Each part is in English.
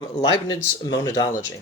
Leibniz Monadology.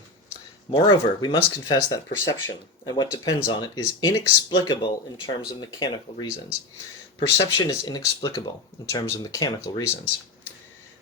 Moreover, we must confess that perception, and what depends on it, is inexplicable in terms of mechanical reasons. Perception is inexplicable in terms of mechanical reasons.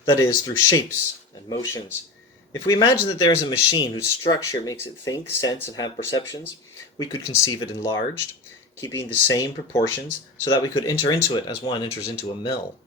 That is, through shapes and motions. If we imagine that there is a machine whose structure makes it think, sense, and have perceptions, we could conceive it enlarged, keeping the same proportions, so that we could enter into it as one enters into a mill.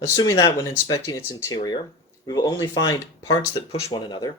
Assuming that when inspecting its interior, we will only find parts that push one another,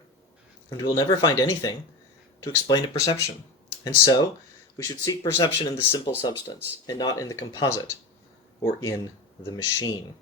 and we will never find anything to explain a perception. And so, we should seek perception in the simple substance, and not in the composite, or in the machine.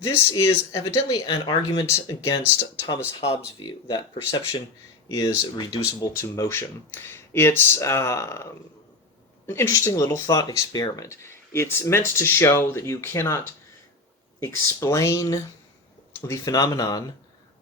This is evidently an argument against Thomas Hobbes' view that perception is reducible to motion. It's an interesting little thought experiment. It's meant to show that you cannot explain the phenomenon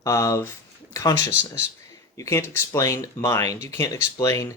of consciousness. You can't explain mind. You can't explain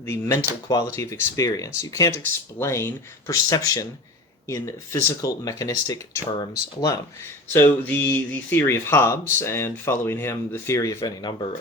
the mental quality of experience. You can't explain perception in physical, mechanistic terms alone. So the theory of Hobbes, and following him, the theory of any number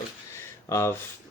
of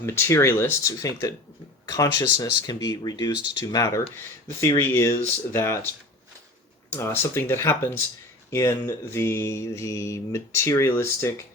materialists who think that consciousness can be reduced to matter, the theory is that something that happens in the materialistic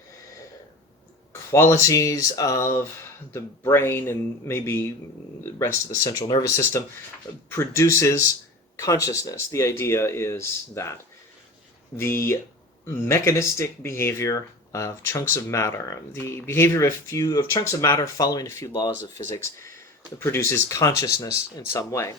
qualities of the brain and maybe the rest of the central nervous system produces consciousness. The idea is that the mechanistic behavior of chunks of matter, the behavior of chunks of matter following a few laws of physics, produces consciousness in some way.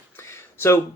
So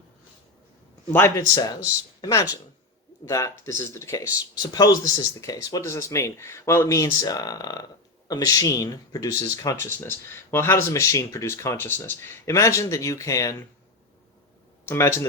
Leibniz says, imagine that this is the case. Suppose this is the case. What does this mean? Well, it means a machine produces consciousness. Well, how does a machine produce consciousness? Imagine that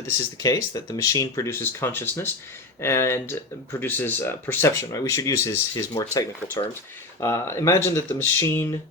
this is the case, that the machine produces consciousness and produces perception. Right? We should use his more technical terms. Imagine that the machine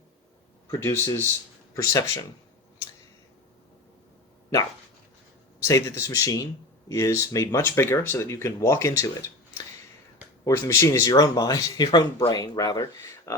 produces perception. Now, say that this machine is made much bigger so that you can walk into it. Or if the machine is your own mind, your own brain, rather,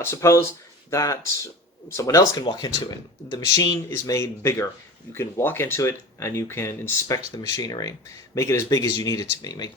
suppose that someone else can walk into it. The machine is made bigger. You can walk into it and you can inspect the machinery. Make it as big as you need it to be.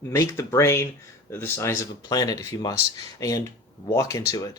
Make the brain the size of a planet if you must, and walk into it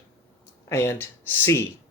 and see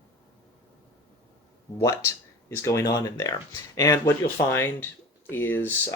what is going on in there. And what you'll find is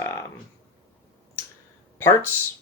parts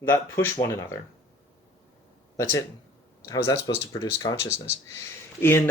that push one another. That's it. How is that supposed to produce consciousness? In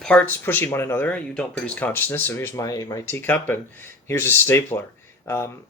parts pushing one another, you don't produce consciousness. So here's my teacup, and here's a stapler. A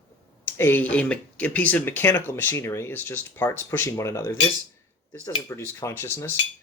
piece of mechanical machinery is just parts pushing one another. This doesn't produce consciousness.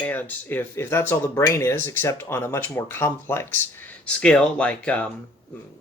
And if that's all the brain is, except on a much more complex scale, like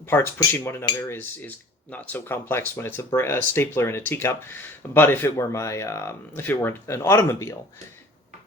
parts pushing one another is not so complex when it's a stapler and a teacup. But if it were an automobile,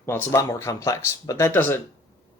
well, it's a lot more complex. But that doesn't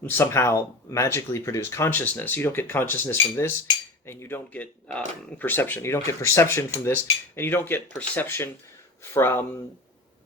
somehow magically produce consciousness. You don't get consciousness from this, and you don't get perception. You don't get perception from this, and you don't get perception from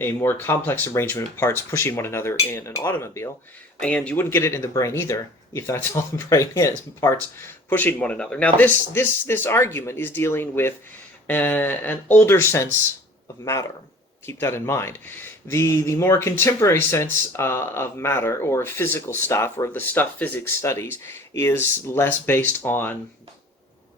a more complex arrangement of parts pushing one another in an automobile, and you wouldn't get it in the brain either if that's all the brain is, parts pushing one another. Now, this argument is dealing with an older sense of matter. Keep that in mind. The more contemporary sense of matter, or physical stuff, or the stuff physics studies, is less based on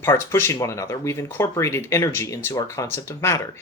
parts pushing one another. We've incorporated energy into our concept of matter.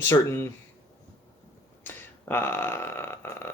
Certain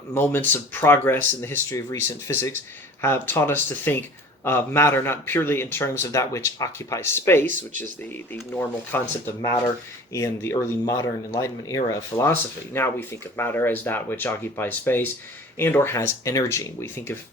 moments of progress in the history of recent physics have taught us to think of matter not purely in terms of that which occupies space, which is the normal concept of matter in the early modern Enlightenment era of philosophy. Now we think of matter as that which occupies space and or has energy. We think of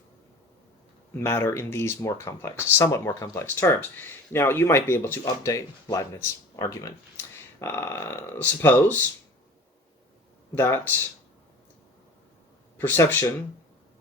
matter in these somewhat more complex terms. Now, you might be able to update Leibniz's argument. Suppose that perception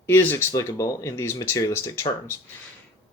is explicable in these materialistic terms.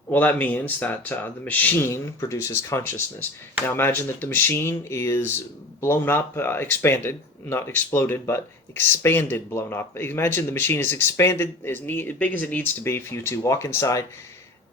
Well, that means that the machine produces consciousness. Now imagine that the machine is blown up, expanded, not exploded, but expanded, blown up. Imagine the machine is expanded as big as it needs to be for you to walk inside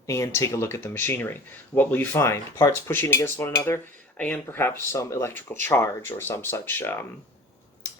and take a look at the machinery. What will you find? Parts pushing against one another, and perhaps some electrical charge or some such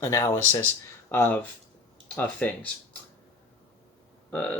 analysis of things.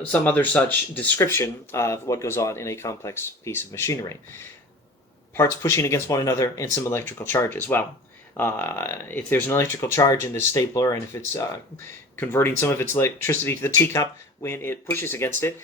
Some other such description of what goes on in a complex piece of machinery. Parts pushing against one another and some electrical charges. Well, if there's an electrical charge in this stapler and if it's converting some of its electricity to the teacup when it pushes against it,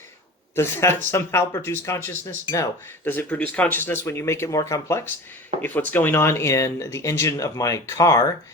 does that somehow produce consciousness? No. Does it produce consciousness when you make it more complex? If what's going on in the engine of my car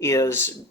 is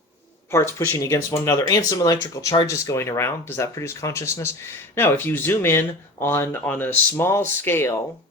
parts pushing against one another and some electrical charges going around, does that produce consciousness? No. If you zoom in on a small scale,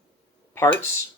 parts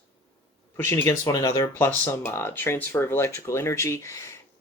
pushing against one another plus some transfer of electrical energy,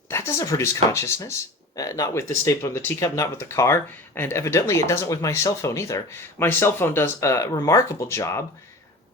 that doesn't produce consciousness. Not with the stapler and the teacup, not with the car, and evidently it doesn't with my cell phone either. My cell phone does a remarkable job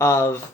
of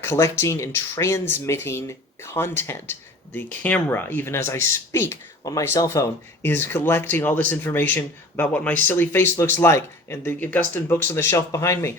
collecting and transmitting content. The camera, even as I speak on my cell phone, is collecting all this information about what my silly face looks like and the Augustine books on the shelf behind me.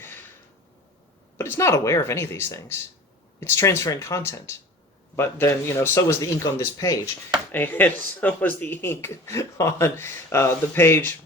But it's not aware of any of these things. It's transferring content. But then, so was the ink on this page. And so was the ink on the page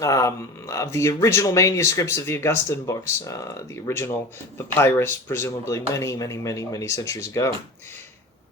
of the original manuscripts of the Augustine books, the original papyrus, presumably many centuries ago.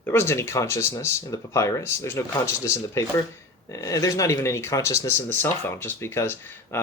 There wasn't any consciousness in the papyrus. There's no consciousness in the paper. There's not even any consciousness in the cell phone, just because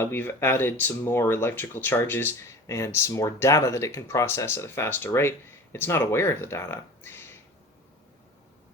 we've added some more electrical charges and some more data that it can process at a faster rate. It's not aware of the data.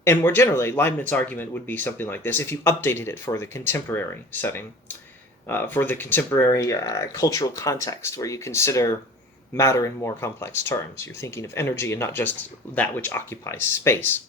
And more generally, Leibniz's argument would be something like this. If you updated it for the contemporary setting, for the contemporary cultural context, where you consider matter in more complex terms, you're thinking of energy and not just that which occupies space.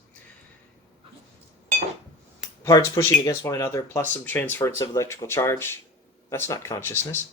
Parts pushing against one another plus some transference of electrical charge, that's not consciousness.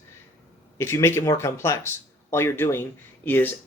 If you make it more complex, all you're doing is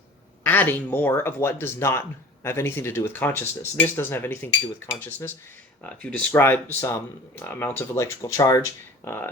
adding more of what does not have anything to do with consciousness. This doesn't have anything to do with consciousness. If you describe some amount of electrical charge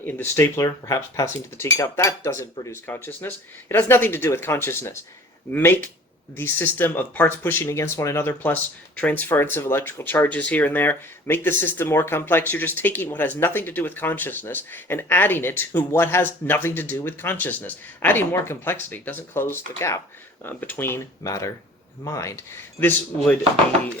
in the stapler, perhaps passing to the teacup, that doesn't produce consciousness. It has nothing to do with consciousness. Make the system of parts pushing against one another plus transference of electrical charges here and there, make the system more complex. You're just taking what has nothing to do with consciousness and adding it to what has nothing to do with consciousness. Adding more complexity doesn't close the gap between matter and mind. This would be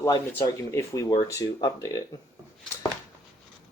Leibniz's argument if we were to update it.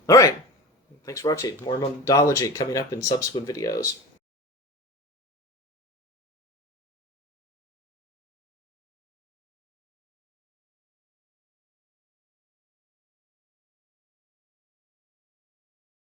All right. Thanks for watching. More Monadology coming up in subsequent videos.